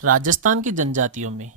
राजस्थान की जनजातियों में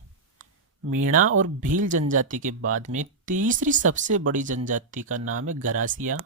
मीणा और भील जनजाति के बाद में तीसरी सबसे बड़ी जनजाति का नाम है गरासिया।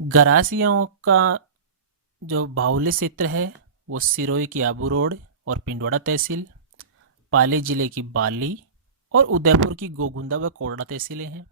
गरासियाओं का जो बाहुल्य क्षेत्र है वो सिरोही की आबू रोड और पिंडवाड़ा तहसील, पाली जिले की बाली और उदयपुर की गोगुंदा व कोरड़ा तहसीलें हैं।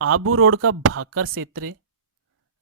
आबू रोड का भाकर क्षेत्र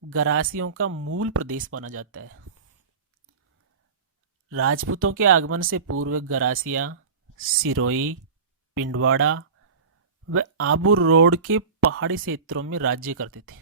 गरासियों का मूल प्रदेश माना जाता है। राजपूतों के आगमन से पूर्व गरासिया सिरोही, पिंडवाड़ा व आबू रोड के पहाड़ी क्षेत्रों में राज्य करते थे।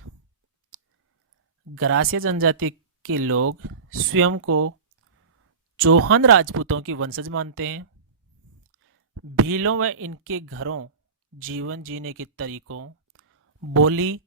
गरासिया जनजाति के लोग स्वयं को चौहान राजपूतों की वंशज मानते हैं। भीलों व इनके घरों, जीवन जीने के तरीकों, बोली,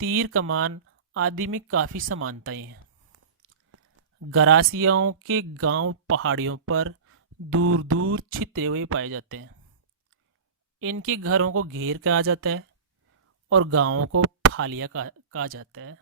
तीर कमान आदि में काफी समानताएं हैं। गरासियाओं के गांव पहाड़ियों पर दूर दूर छितरे हुए पाए जाते हैं। इनके घरों को घेर कहा जाता है और गांवों को फालिया कहा जाता है।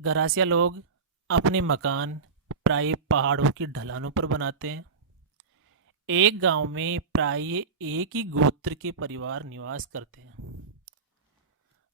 गरासिया लोग अपने मकान प्राय पहाड़ों की ढलानों पर बनाते हैं। एक गांव में प्राय एक ही गोत्र के परिवार निवास करते हैं।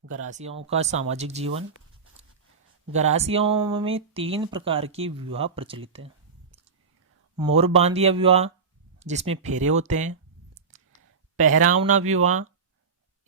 गरासियाओं का सामाजिक जीवन। गरासियाओं में 3 प्रकार के विवाह प्रचलित हैं। मोरबांदिया विवाह, जिसमें फेरे होते हैं। पहरावना विवाह,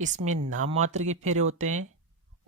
इसमें नाम मात्र के फेरे होते हैं।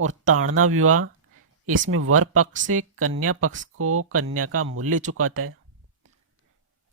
और ताड़ना विवाह, इसमें वर पक्ष से कन्या पक्ष को कन्या का मूल्य चुकाता है।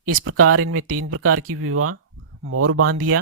इस प्रकार इनमें 3 प्रकार की विवाह, मोरबांदिया,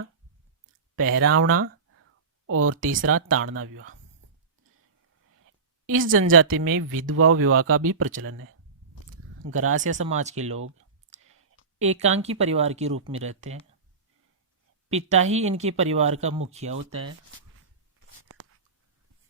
पहरावना और तीसरा ताड़ना विवाह। इस जनजाति में विधवा विवाह का भी प्रचलन है। गरासिया समाज के लोग एकांकी परिवार के रूप में रहते हैं। पिता ही इनके परिवार का मुखिया होता है,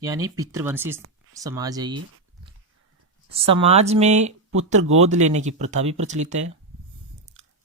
यानी पितृवंशी समाज है ये। समाज में पुत्र गोद लेने की प्रथा भी प्रचलित है।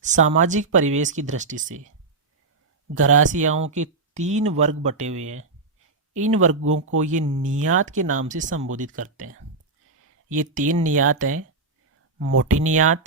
सामाजिक परिवेश की दृष्टि से गरासियाओं के 3 वर्ग बटे हुए हैं। इन वर्गों को ये नियात के नाम से संबोधित करते हैं। ये 3 नियात हैं: मोटी नियात,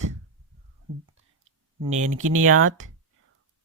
नेन की नियात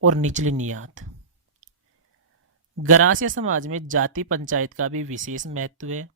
और निचली नियात। गरासिया समाज में जाति पंचायत का भी विशेष महत्व है।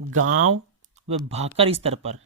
गांव व भाकर स्तर पर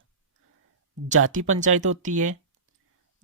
जाति पंचायत होती है,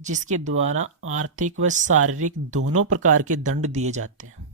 जिसके द्वारा आर्थिक व शारीरिक दोनों प्रकार के दंड दिए जाते हैं।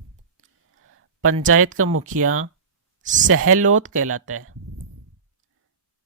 पंचायत का मुखिया सहलोत कहलाता है।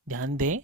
ध्यान दें,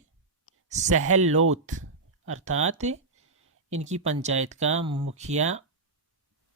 सहलोत अर्थात इनकी पंचायत का मुखिया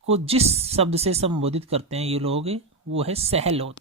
को जिस शब्द से संबोधित करते हैं ये लोग, वो है सहलोत।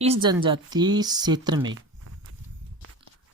इस जनजाति क्षेत्र में,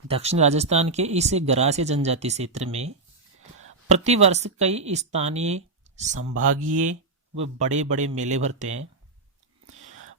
दक्षिण राजस्थान के इस गरासिया जनजाति क्षेत्र में प्रतिवर्ष कई स्थानीय, संभागीय व बड़े बड़े मेले भरते हैं।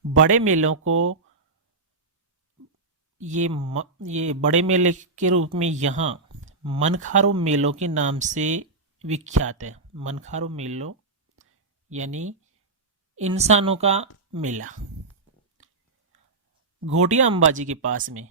बड़े मेलों को ये बड़े मेले के रूप में यहाँ मनखारो मेलों के नाम से विख्यात है। मनखारो मेलों यानी इंसानों का मेला। घोटिया अंबाजी के पास में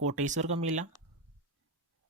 कोटेश्वर का मेला।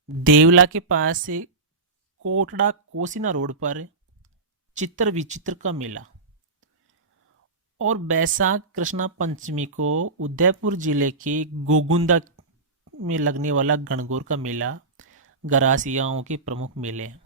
देवला के पास से कोटड़ा कोसिना रोड पर चित्र विचित्र का मेला। और बैसाख कृष्णा पंचमी को उदयपुर जिले के गोगुंदा में लगने वाला गणगौर का मेला गरासियाओं के प्रमुख मेले हैं।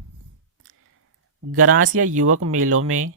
गरासिया युवक मेलों में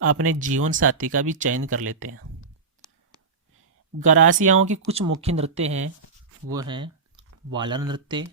अपने जीवन साथी का भी चयन कर लेते हैं। गरासियाओं के कुछ मुख्य नृत्य हैं, वो हैं वाला नृत्य,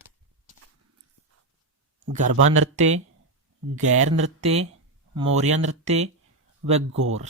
गरबा नृत्य, गैर नृत्य, मौर्या नृत्य व गौर।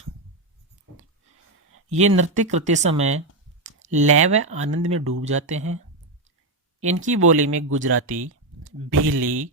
ये नृत्य करते समय लय व आनंद में डूब जाते हैं। इनकी बोली में गुजराती, भीली,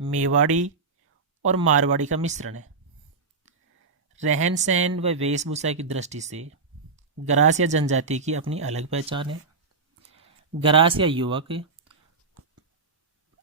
मेवाड़ी और मारवाड़ी का मिश्रण है। रहन सहन व वेशभूषा की दृष्टि से गरासिया जनजाति की अपनी अलग पहचान है। गरासिया युवक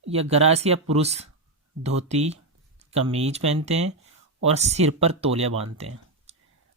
या गरासिया पुरुष धोती कमीज पहनते हैं और सिर पर तौलिया बांधते हैं।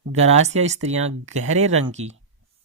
गरासिया स्त्रियां गहरे रंग की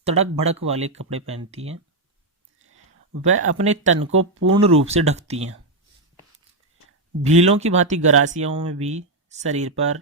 तड़क भड़क वाले कपड़े पहनती हैं। वह अपने तन को पूर्ण रूप से ढकती हैं। भीलों की भांति गरासियाओं में भी शरीर पर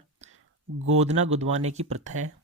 गोदना गुदवाने की प्रथा है।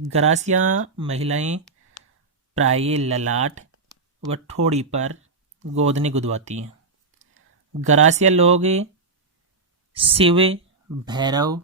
गरासिया महिलाएं प्राय ललाट व ठोड़ी पर गोदने गुदवाती हैं। गरासिया लोग शिव, भैरव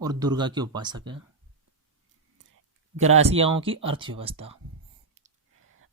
और दुर्गा के उपासक हैं। गरासियाओं की अर्थव्यवस्था।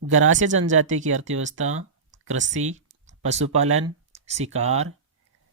गरासिया जनजाति की अर्थव्यवस्था कृषि, पशुपालन, शिकार,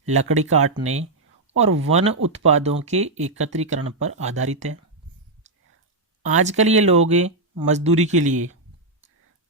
लकड़ी काटने और वन उत्पादों के एकत्रीकरण पर आधारित है। आजकल ये लोग मजदूरी के लिए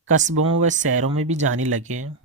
कस्बों व शहरों में भी जाने लगे हैं।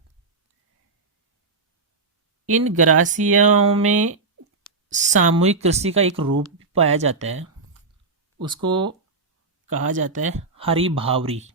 इन गरासियाओं में सामूहिक कृषि का एक रूप भी पाया जाता है, उसको कहा जाता है हरी भावरी।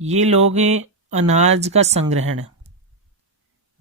ये लोग अनाज का संग्रहण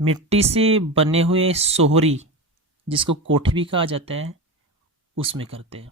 मिट्टी से बने हुए सोहरी, जिसको कोठी भी कहा जाता है, उसमें करते हैं।